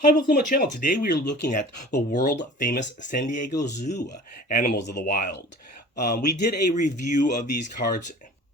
Hi, welcome to my channel. Today we are looking at the world famous San Diego Zoo, Animals of the Wild. We did a review of these cards,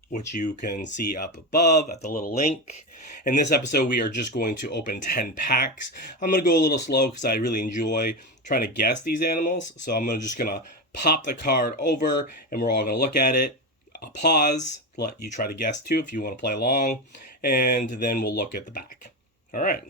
which you can see up above at the little link. In this episode, we are just going to open 10 packs. I'm going to go a little slow because I really enjoy trying to guess these animals. So I'm just going to pop the card over and we're all going to look at it. I'll pause, let you try to guess too if you want to play along, and then we'll look at the back. All right,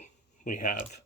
we have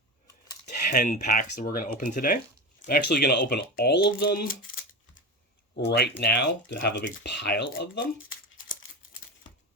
10 packs that we're going to open today. I'm actually going to open all of them right now to have a big pile of them.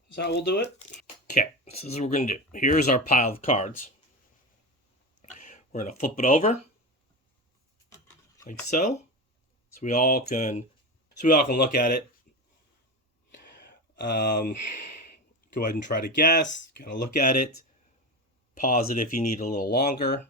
That's how we'll do it. Okay, this is what we're going to do. Here's our pile of cards. We're going to flip it over like so. So we all can look at it. Go ahead and try to guess. Kind of look at it. Pause it if you need a little longer.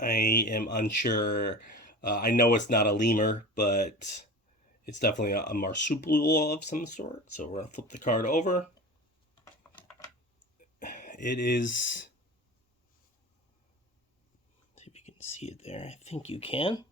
I am unsure. I know it's not a lemur, but it's definitely a marsupial of some sort. So we're going to flip the card over. It is... see if you can see it there. I think you can.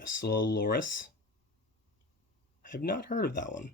Asloloris. I have not heard of that one.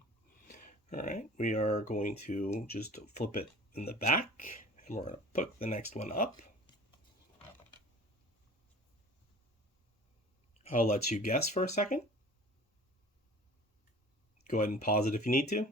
All right, we are going to just flip it in the back, and we're going to put the next one up. I'll let you guess for a second. Go ahead and pause it if you need to.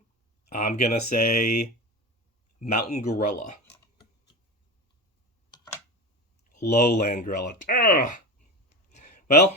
I'm going to say mountain gorilla. Lowland gorilla. Ugh. Well,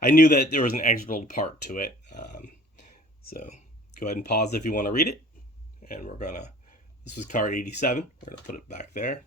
I knew that there was an integral part to it. So go ahead and pause if you want to read it. And we're going to, this was card 87. We're going to put it back there.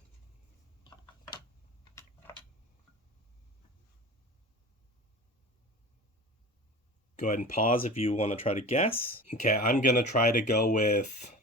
Go ahead and pause if you want to try to guess. Okay, I'm going to try to go with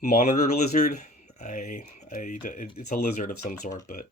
monitor lizard. It's a lizard of some sort, but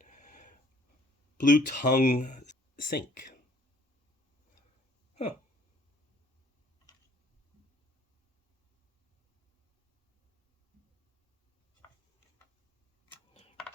blue tongue sink. Huh.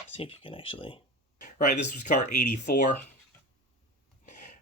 See if you can actually... Right, this was card 84. I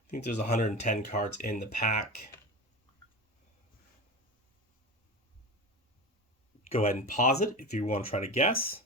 think there's 110 cards in the pack. Go ahead and pause it if you want to try to guess.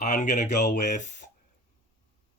I'm going to go with...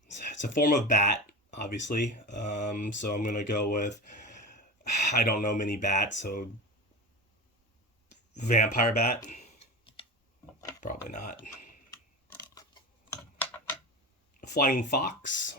it's a form of bat, obviously. So I'm going to go with... I don't know many bats, so... vampire bat? Probably not. Flying fox?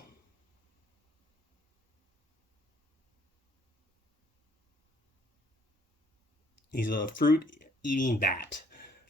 He's a fruit-eating bat,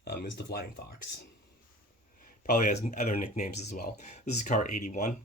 is the flying fox. Probably has other nicknames as well. This is card 81.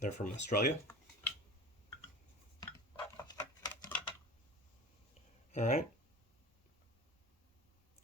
They're from Australia. All right.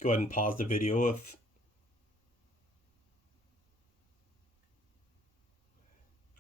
Go ahead and pause the video if...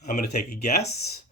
I'm going to take a guess.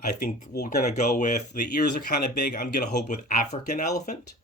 I think we're going to go with, the ears are kind of big. I'm going to hope with African elephant.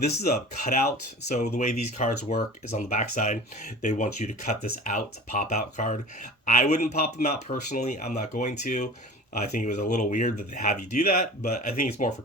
This is a cutout, so the way these cards work is on the back side. They want you to cut this out to pop out card. I wouldn't pop them out personally. I'm not going to. I think it was a little weird that they have you do that, but I think it's more for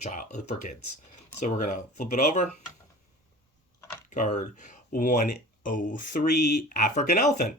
kids. So we're going to flip it over. Card 103, African elephant.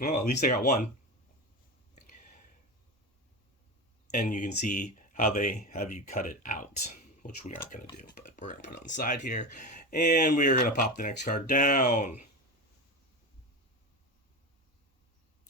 Well, at least I got one. And you can see how they have you cut it out, which we aren't going to do, but we're going to put it on the side here. And we are going to pop the next card down.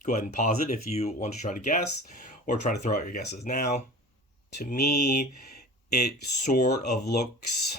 Go ahead and pause it if you want to try to guess, or try to throw out your guesses now. To me, it sort of looks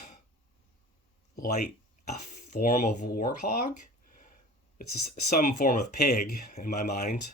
like a form of warthog. It's some form of pig in my mind.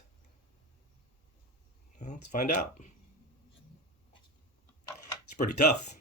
Well, let's find out. It's pretty tough.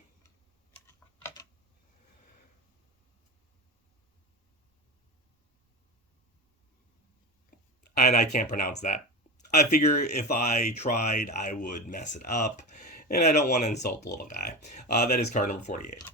And I can't pronounce that. I figure if I tried, I would mess it up. and I don't want to insult the little guy. That is card number 48.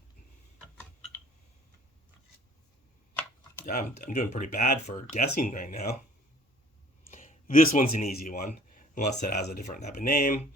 I'm doing pretty bad for guessing right now. This one's an easy one, unless it has a different type of name.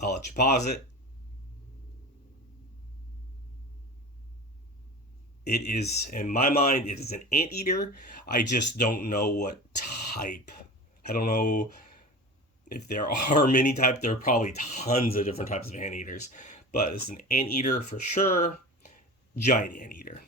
I'll let you pause it. It is, in my mind, it is an anteater. I just don't know what type. I don't know if there are many types. There are probably tons of different types of anteaters, but it's an anteater for sure. Giant anteater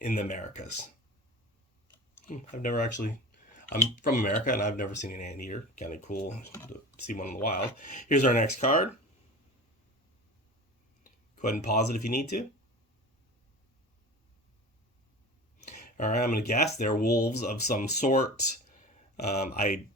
in the Americas. I've never actually. I'm from America and I've never seen an anteater. Kind of cool to see one in the wild. Here's our next card. Go ahead and pause it if you need to. All right, I'm going to guess they're wolves of some sort. I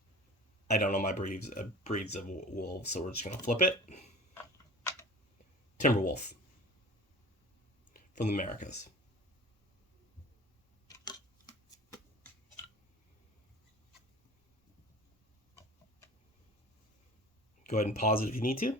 don't know my breeds of wolves, so we're just going to flip it. Timberwolf from the Americas. Go ahead and pause it if you need to.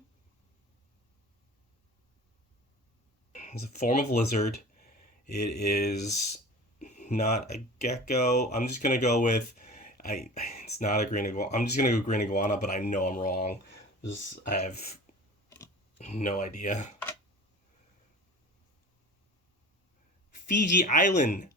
It's a form of lizard. It is not a gecko. I'm just going to go with, it's not a green iguana. I'm just going to go green iguana, but I know I'm wrong. I have no idea. Fiji Island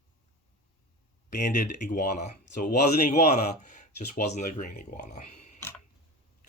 banded iguana. So it was an iguana, just wasn't a green iguana.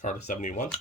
Card of 71.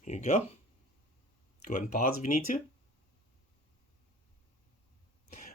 Here you go. Go ahead and pause if you need to.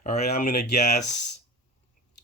All right, I'm gonna guess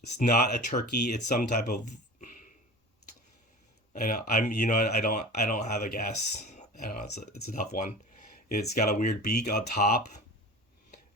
it's not a turkey. It's some type of. I don't have a guess. I don't know. It's a tough one. It's got a weird beak on top,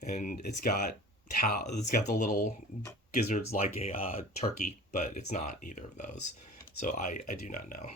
and it's got the little gizzards like a turkey, but it's not either of those. So I do not know.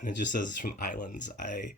And it just says it's from islands. I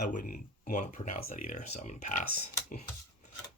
wouldn't want to pronounce that either, so I'm going to pass. I'm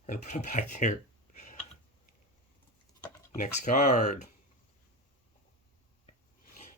going to put it back here. Next card.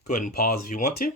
Go ahead and pause if you want to.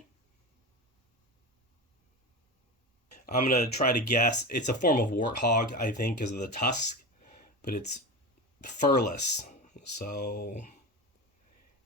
I'm going to try to guess. It's a form of warthog, I think, because of the tusk, but it's furless. So,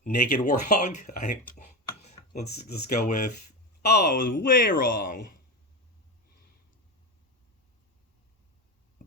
naked warthog. Let's go with. Oh, I was way wrong.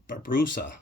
Barbusa.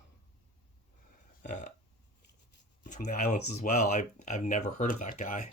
From the islands as well. I've never heard of that guy.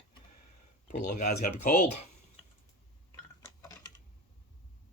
Poor little guy's gotta be cold.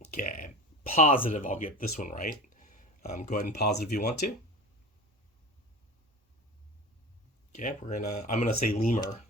Okay, I'm positive I'll get this one right. Go ahead and pause it if you want to. Okay, I'm gonna say lemur.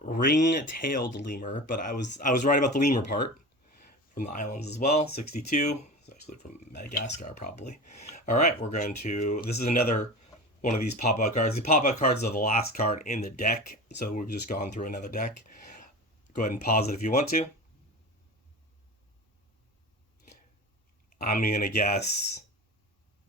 Ring-tailed lemur, but I was right about the lemur part. From the islands as well. 62. It's actually from Madagascar, probably. All right, this is another one of these pop-out cards. The pop-out cards are the last card in the deck, so we've just gone through another deck. Go ahead and pause it if you want to. I'm going to guess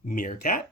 meerkat.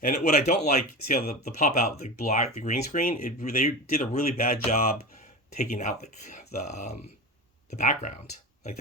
And what I don't like, see how the pop-out, the green screen, they did a really bad job taking out the background. Like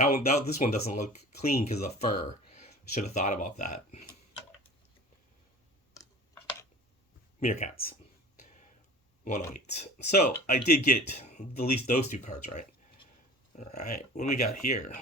this one doesn't look clean because of fur. Should have thought about that. Meerkats. 108. So I did get at least those two cards right. All right, what do we got here?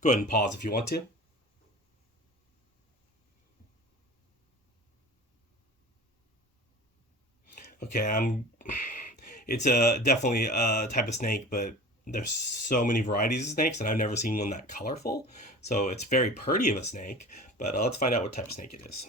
Go ahead and pause if you want to. Okay, it's definitely a type of snake, but there's so many varieties of snakes, and I've never seen one that colorful. So it's very pretty of a snake, but let's find out what type of snake it is.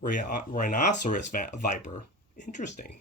Rhinoceros viper. Interesting.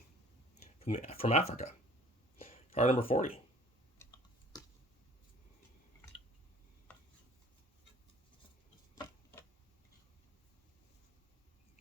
From Africa. Card number 40.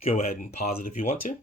Go ahead and pause it if you want to.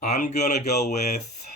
I'm going to go with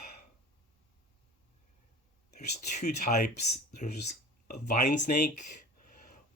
there's two types. There's a vine snake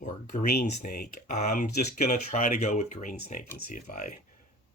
or green snake. I'm just gonna try to go with green snake and see if I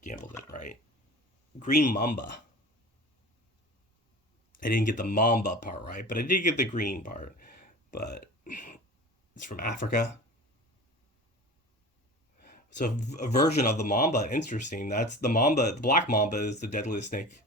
gambled it right. Green mamba. I didn't get the mamba part right, but I did get the green part. But it's from Africa. So a version of the mamba. Interesting. That's the mamba. The black mamba is the deadliest snake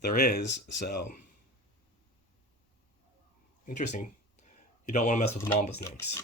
there is. So interesting. You don't want to mess with the mamba snakes.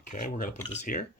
Okay, we're going to put this here.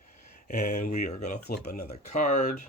And we are going to flip another card.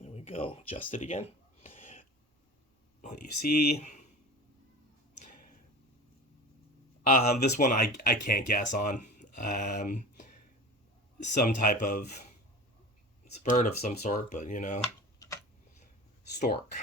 There we go. Adjust it again. What you see. This one I can't guess on. Some type of... It's a bird of some sort, but you know. Stork.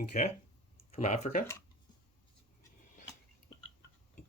Okay. From Africa.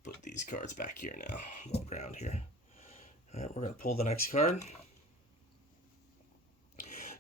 Put these cards back here now. On the ground here. Alright, we're going to pull the next card.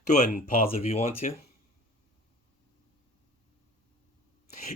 Go ahead and pause if you want to.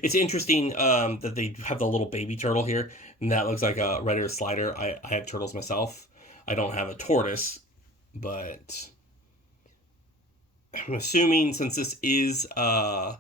It's interesting that they have the little baby turtle here, and that looks like a red ear slider. I have turtles myself. I don't have a tortoise, but I'm assuming since this is from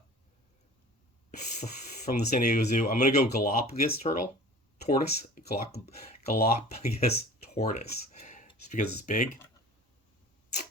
the San Diego Zoo, I'm going to go Galapagos tortoise, Galapagos tortoise, just because it's big.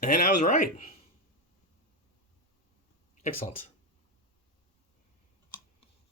And I was right. Excellent.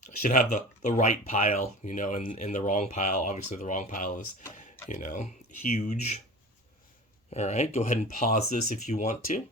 I should have the right pile, you know, and the wrong pile. Obviously, the wrong pile is, you know, huge. All right, go ahead and pause this if you want to.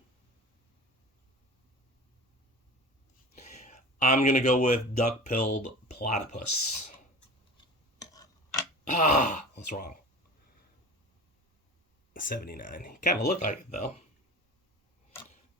I'm going to go with duck-billed platypus. Ah, that's wrong. 79. Kind of looked like it, though.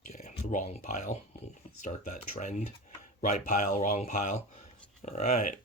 Okay, the wrong pile. We'll start that trend. Right pile, wrong pile. All right.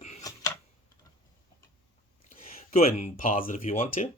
Go ahead and pause it if you want to.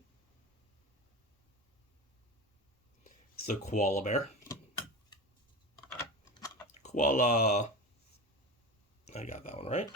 It's the koala bear. Koala. I got that one right.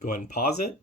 Go ahead and pause it.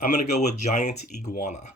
I'm going to go with giant iguana.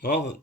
Well,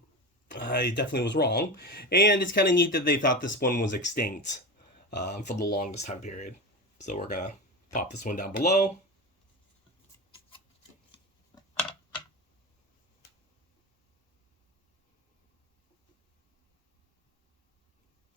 I definitely was wrong. And it's kind of neat that they thought this one was extinct for the longest time period. So we're going to pop this one down below.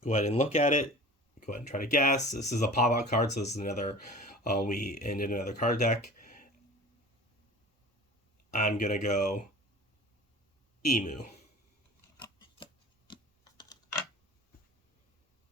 Go ahead and look at it. Go ahead and try to guess. This is a pop-out card, so this is another, we ended another card deck. I'm going to go emu.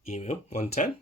Emu, 110.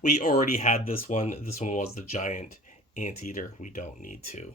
We already had this one. This one was the giant anteater. We don't need to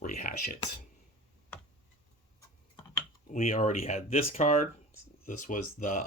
rehash it. We already had this card. This was the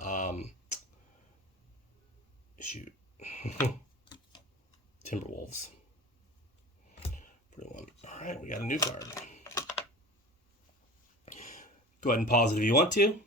Timberwolves. All right, we got a new card. Go ahead and pause it if you want to.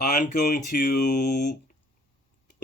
I'm going to...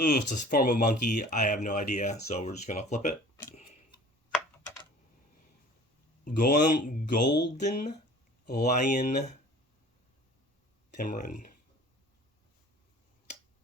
Ooh, it's a form of monkey. I have no idea, so we're just going to flip it. Golden Lion Tamarin.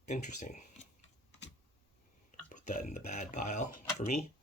Interesting. Put that in the bad pile for me.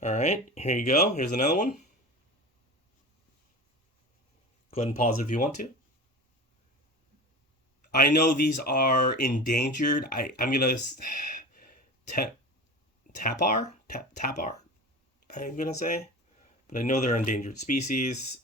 All right, here you go. Here's another one. Go ahead and pause it if you want to. I know these are endangered. I'm going to... Tapir, I'm going to say. But I know they're endangered species.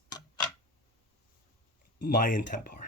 Mayan Tempar.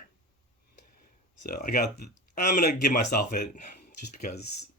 So I got I'm going to give myself it just because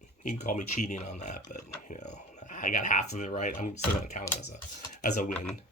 you can call me cheating on that, but, you know, I got half of it right. I'm still going to count it as a win.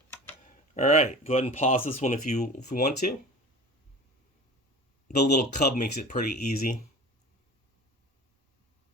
All right, go ahead and pause this one if you want to. The little cub makes it pretty easy.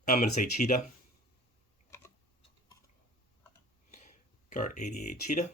I'm going to say cheetah. Card 88 cheetah.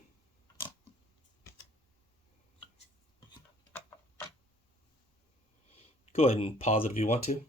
Go ahead and pause it if you want to.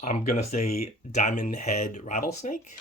I'm going to say diamond head rattlesnake.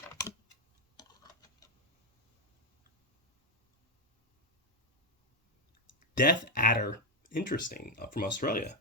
Death adder. Interesting. From Australia.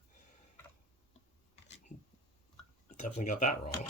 Definitely got that wrong.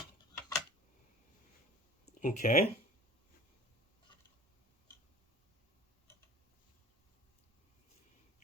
Okay.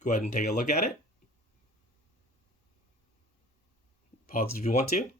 Go ahead and take a look at it. Pause it if you want to.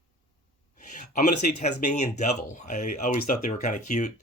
I'm going to say Tasmanian devil. I always thought they were kind of cute.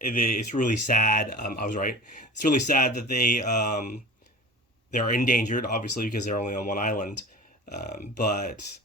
It's really sad. I was right. It's really sad that they're endangered, obviously, because they're only on one island. But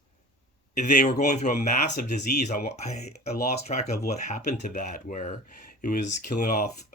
they were going through a massive disease. I lost track of what happened to that, where it was killing off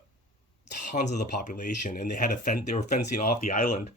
tons of the population, and they were fencing off the island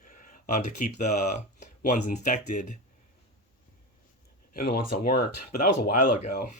to keep the ones infected and the ones that weren't. But that was a while ago,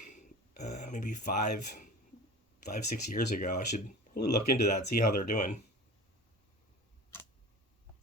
maybe 6 years ago. I should really look into that, see how they're doing.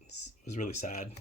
It was really sad.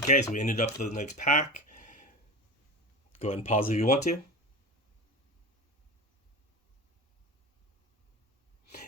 Okay, so we ended up for the next pack. Go ahead and pause if you want to.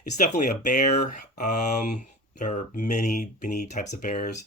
It's definitely a bear. There are many types of bears.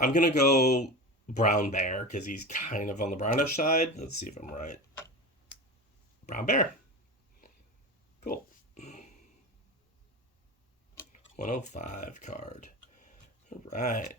I'm going to go brown bear because he's kind of on the brownish side. Let's see if I'm right. Brown bear. Cool. 105 card. All right.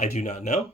I do not know.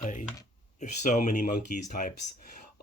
There's so many monkeys types.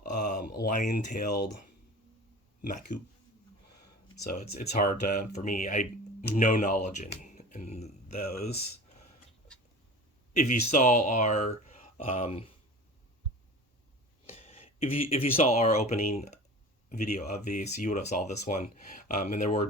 Lion-tailed Maku. So it's hard for me. I no knowledge in those. If you saw our if you saw our opening video of these, you would have saw this one, and there were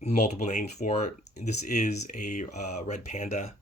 multiple names for it. This is a red panda,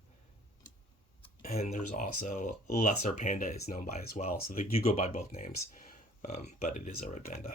and there's also lesser panda is known by as well. So they do go by both names, but it is a red panda.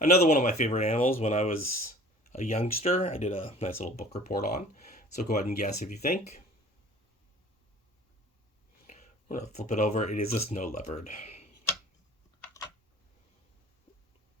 Another one of my favorite animals when I was a youngster, I did a nice little book report on. So go ahead and guess if you think. We're going to flip it over. It is a snow leopard.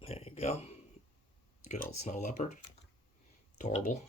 There you go. Good old snow leopard. Adorable.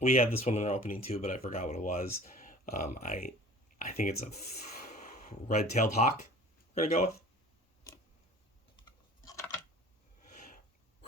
We had this one in our opening too, but I forgot what it was. I think it's a red-tailed hawk. We're gonna go with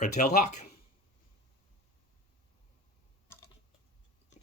red-tailed hawk.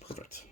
Perfect.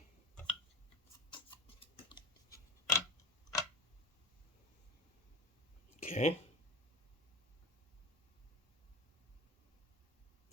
Okay.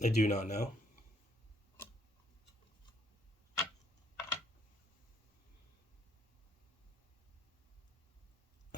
I do not know.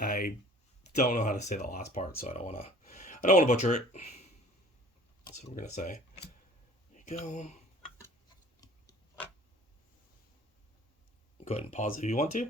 I don't know how to say the last part, so I don't want to butcher it. So we're gonna say, here you go. Go ahead and pause if you want to.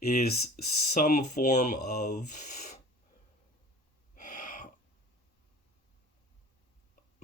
It is some form of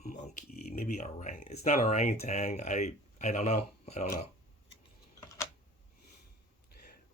monkey, maybe orang. It's not orangutan. I don't know.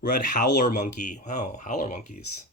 Red howler monkey. Wow, howler monkeys.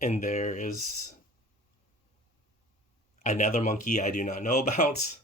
And there is, Another monkey I do not know about.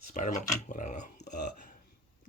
Spider monkey, what I don't know.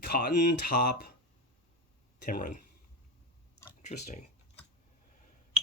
Cotton top Tamarin. Interesting.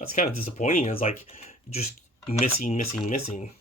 That's kind of disappointing. It's like just missing.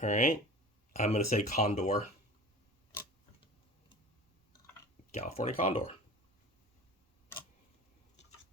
All right. I'm going to say Condor. California Condor.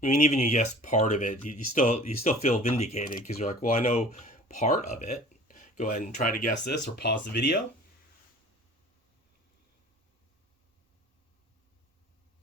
I mean, even you guess part of it, you still feel vindicated because you're like, well, I know part of it. Go ahead and try to guess this or pause the video.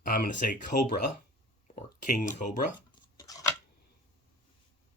I'm going to say Cobra or King Cobra.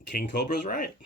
King Cobra's right.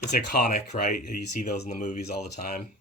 It's iconic, right? You see those in the movies all the time.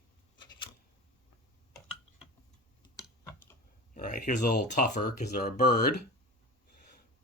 All right, here's a little tougher because they're a bird.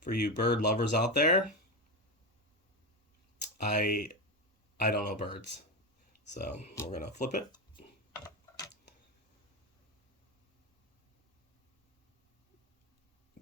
For you bird lovers out there, I don't know birds, so we're gonna flip it.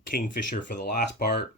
Kingfisher for the last part.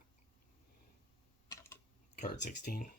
Card 16.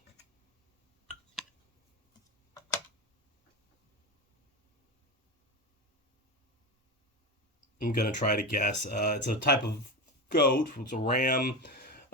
I'm gonna try to guess. It's a type of goat. It's a ram.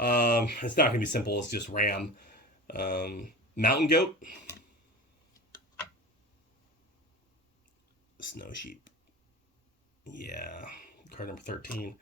It's not gonna be simple. It's just ram. Mountain goat. Snow sheep. Yeah. Card number 13.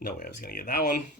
No way I was gonna get that one.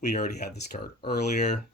We already had this card earlier.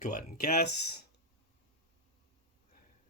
Go ahead and guess.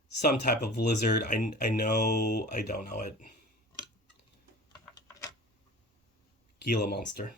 Some type of lizard. I know. I don't know it. Gila monster.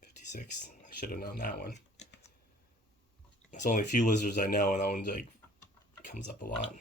56. I should have known that one. There's only a few lizards I know, and that one like comes up a lot.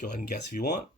Go ahead and guess if you want.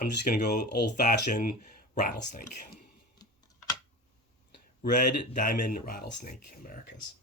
I'm just gonna go old-fashioned rattlesnake. Red diamond rattlesnake, Americas.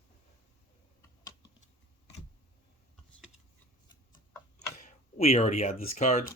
We already had this card.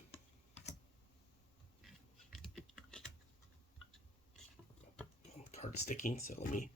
Card sticking, so let me.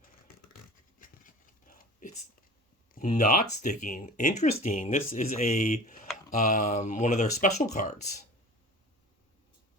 It's not sticking. Interesting. This is a one of their special cards.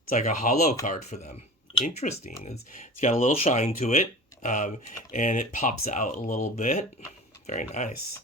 It's like a hollow card for them. Interesting. It's got a little shine to it, and it pops out a little bit. Very nice.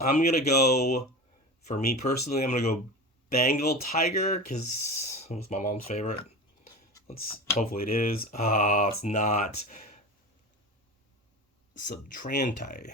I'm gonna go. For me personally, I'm gonna go Bengal tiger because it was my mom's favorite. Hopefully it is. It's not. Submarine tiger.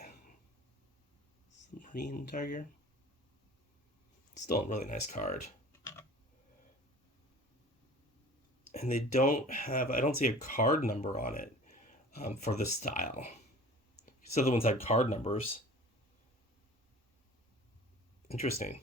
Still a really nice card. And they don't have. I don't see a card number on it for this style. These other ones had card numbers. Interesting.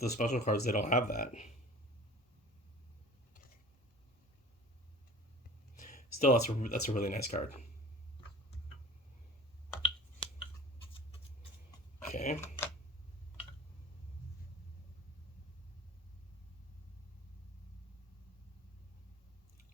The special cards, they don't have that. Still, that's a really nice card. Okay.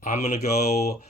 I'm going to go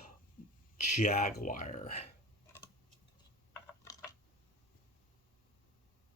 Jaguar.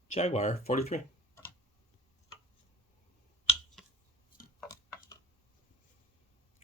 Jaguar, 43.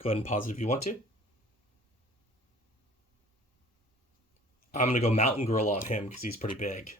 Go ahead and pause it if you want to. I'm going to go Mountain Gorilla on him because he's pretty big.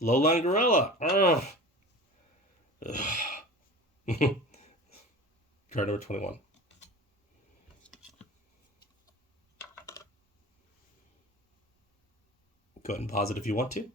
Lowland Gorilla. Ugh. Ugh. Card number 21. Go ahead and pause it if you want to.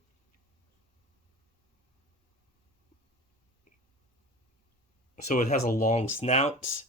So it has a long snout.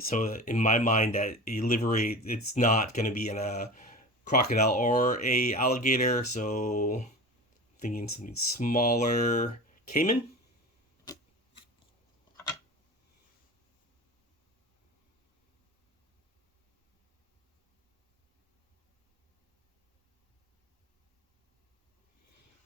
So in my mind, that a livery, it's not going to be in a crocodile or a alligator. So thinking something smaller. Cayman?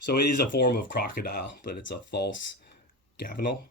So it is a form of crocodile, but it's a false Gavinal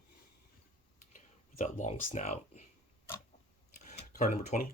with that long snout. Card number 20.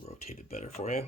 Rotate it better for you.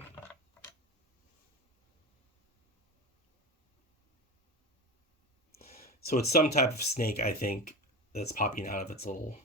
So it's some type of snake, I think, that's popping out of its little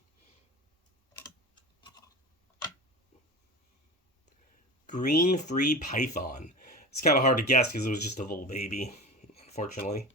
green free python. It's kind of hard to guess because it was just a little baby, unfortunately.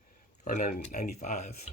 Card number 95.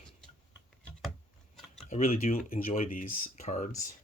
I really do enjoy these cards.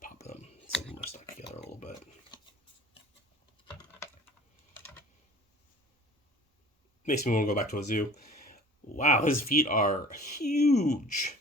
Pop them. Some of them are stuck together a little bit. Makes me want to go back to a zoo. Wow, his feet are huge.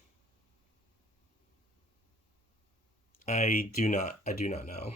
I do not know.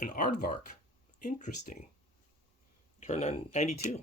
An aardvark. Interesting. Turn on 92.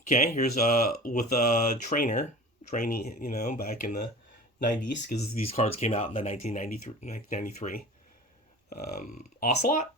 Okay, here's with a training, you know, back in the 90s, because these cards came out in the 1993. Ocelot?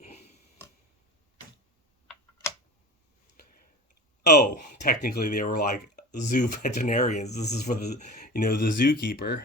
Oh, technically they were like zoo veterinarians. This is for the, you know, the zookeeper.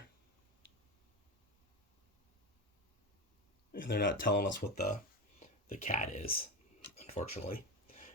And they're not telling us what the cat is, unfortunately.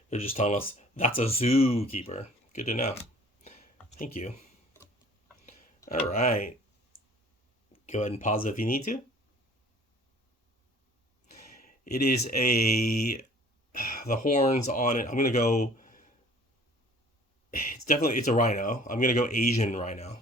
They're just telling us that's a zookeeper. Good to know. Thank you. All right. Go ahead and pause it if you need to. It is the horns on it. I'm going to go, it's a rhino. I'm going to go Asian rhino.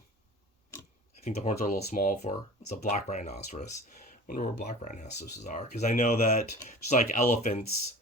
I think the horns are a little small it's a black rhinoceros. I wonder where black rhinoceroses are, because I know that just like elephants,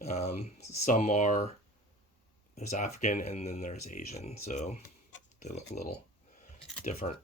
some are, there's African and then there's Asian, so they look a little different.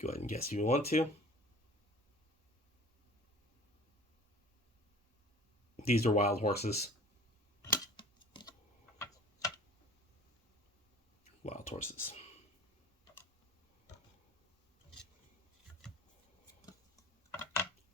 Go ahead and guess if you want to. These are wild horses. Wild horses.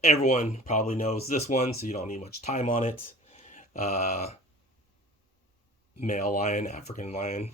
Everyone probably knows this one, so you don't need much time on it. Male lion, African lion.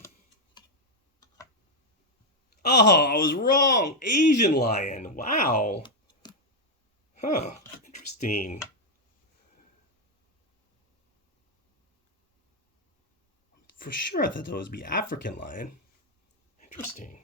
Oh, I was wrong. Asian lion. Wow. Huh. Interesting. For sure, I thought that would be African lion. Interesting.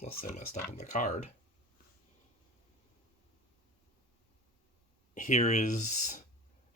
Unless I messed up on the card. Here is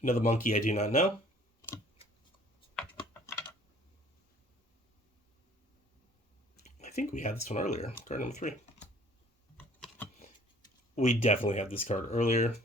another monkey I do not know. I think we had this one earlier. Card number 3. We definitely had this card earlier.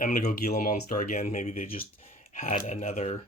I'm going to go Gila Monster again. Maybe they just had another.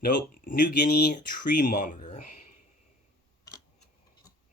Nope. New Guinea Tree Monitor.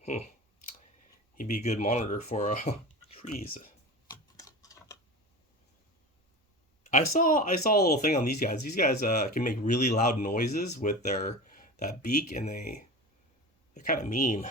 He'd be a good monitor for trees. I saw a little thing on these guys. These guys can make really loud noises with that beak, and they're kind of mean.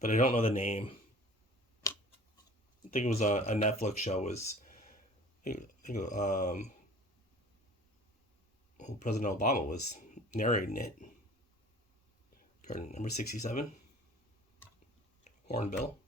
But I don't know the name. I think it was a Netflix show. President Obama was narrating it. Card number 67. Hornbill.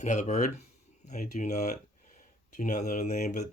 Another bird. I do not know the name, but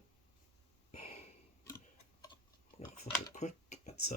we're gonna flip it quick. It's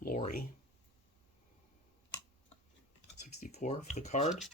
Lori. 64 for the card.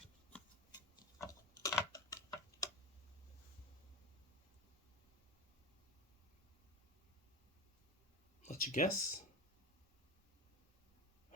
Let you guess.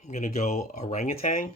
I'm gonna go orangutan.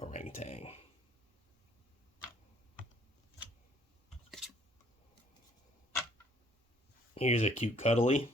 Orangutan. Here's a cute cuddly.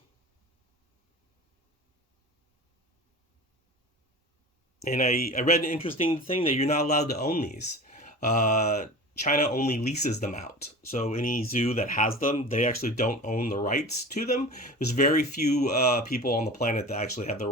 And I read an interesting thing that you're not allowed to own these. China only leases them out. So any zoo that has them, they actually don't own the rights to them. There's very few people on the planet that actually have the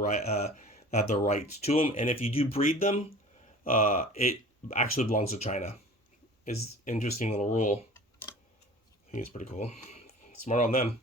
rights to them. And if you do breed them, it actually belongs to China. Is interesting little rule. I think it's pretty cool. Smart on them.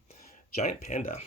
Giant panda.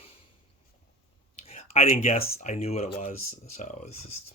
I didn't guess. I knew what it was, so it's just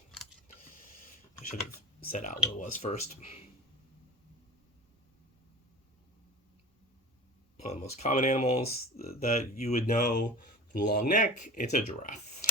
I should have set out what it was first. One of the most common animals that you would know. Long neck. It's a giraffe.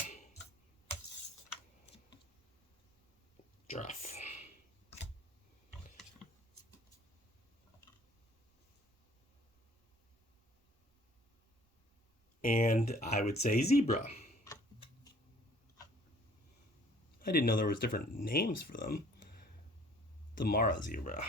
Giraffe. And I would say zebra. I didn't know there was different names for them. The Mara zebra.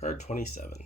Herd 27.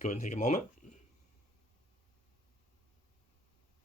Go ahead and take a moment.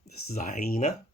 This is a hyena.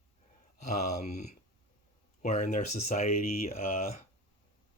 Where in their society,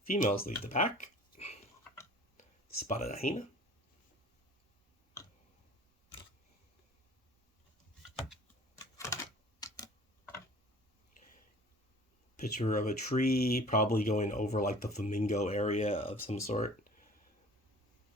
females lead the pack. Spotted hyena. Picture of a tree, probably going over like the flamingo area of some sort.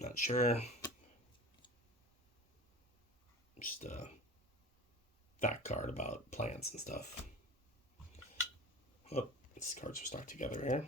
Not sure. Just a fact card about plants and stuff. Oh, these cards are stuck together here.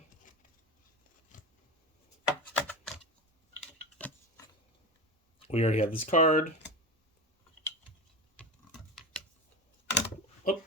We already have this card. Oh,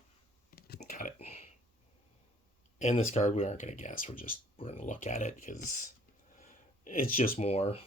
got it. And this card we aren't going to guess. We're going to look at it because it's just more.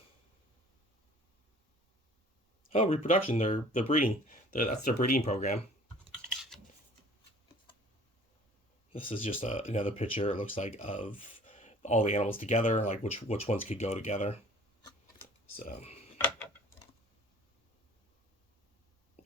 Oh, reproduction. They're breeding. That's their breeding program. This is just another picture. It looks like of all the animals together, like which ones could go together. So.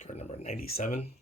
Card number 97.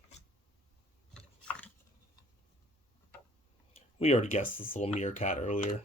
We already guessed this little meerkat earlier.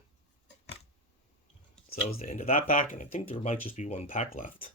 So that was the end of that pack, and I think there might just be one pack left.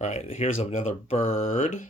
All right, here's another bird.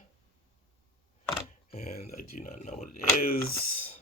And I do not know what it is.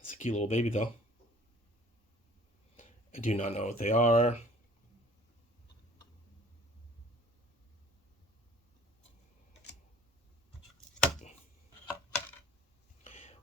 It's a cute little baby, though. I do not know what they are.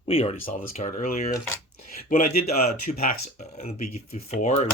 We already saw this card earlier. When I did 2 packs in the beginning before,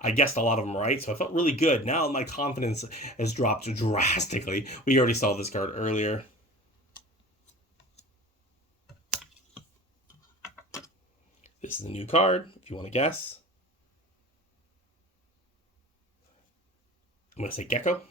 I guessed a lot of them right, so I felt really good. Now my confidence has dropped drastically. We already saw this card earlier. This is a new card, if you want to guess. I'm going to say gecko.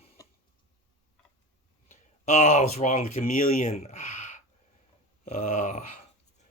Oh, I was wrong. The chameleon.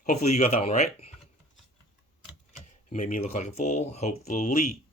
Hopefully you got that one right. It made me look like a fool. Hopefully.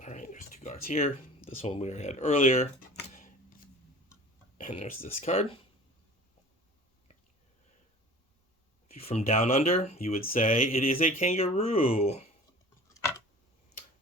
All right, there's 2 cards here. This one we already had earlier. And there's this card. If you're from down under, you would say it is a kangaroo.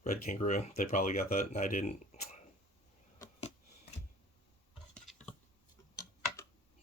Red kangaroo. They probably got that, and I didn't.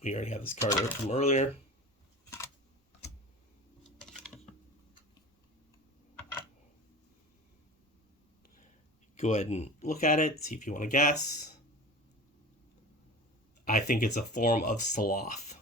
We already have this card from earlier. Go ahead and look at it, see if you want to guess. I think it's a form of sloth.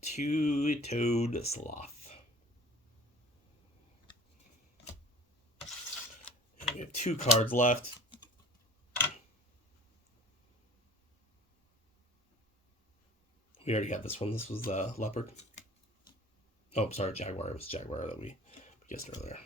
Two-toed sloth. And we have 2 cards left. We already had this one. This was the leopard. Oh, sorry, jaguar. It was jaguar that we guessed earlier.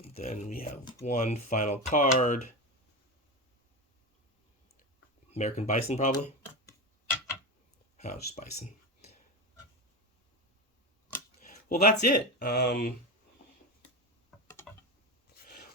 And then we have one final card. American Bison, probably. Oh, just Bison. Well, that's it.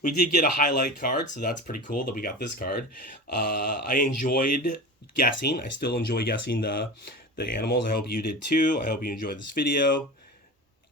We did get a highlight card, so that's pretty cool that we got this card. I enjoyed guessing. I still enjoy guessing the animals. I hope you did too. I hope you enjoyed this video.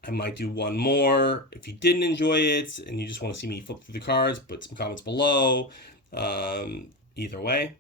I might do one more. If you didn't enjoy it and you just want to see me flip through the cards, put some comments below. Either way,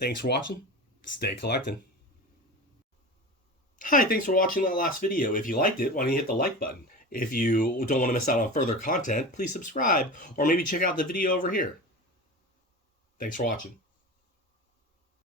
thanks for watching. Stay collecting. Hi, thanks for watching that last video. If you liked it, why don't you hit the like button? If you don't want to miss out on further content, please subscribe or maybe check out the video over here. Thanks for watching.